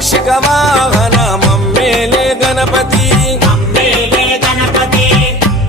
మూషిక వాహన మమ్మేలే గణపతి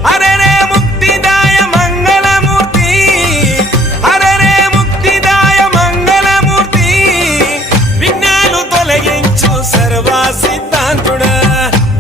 హరే రే ముక్తిదాయ మంగళమూర్తి హరే రే ముక్తిదాయ మంగళమూర్తి విఘ్నాలు తొలగించు సర్వా సిద్ధాంతుడా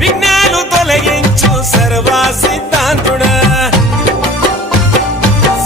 విఘ్నాలు తొలగించు సర్వా సిద్ధాంతుడా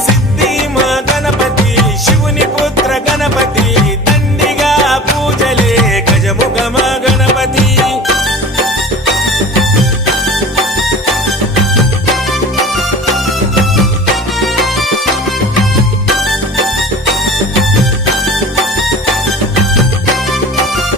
సిద్ధి మా గణపతి శివుని పుత్ర గణపతి దండిగా పూజలే గజముఖమా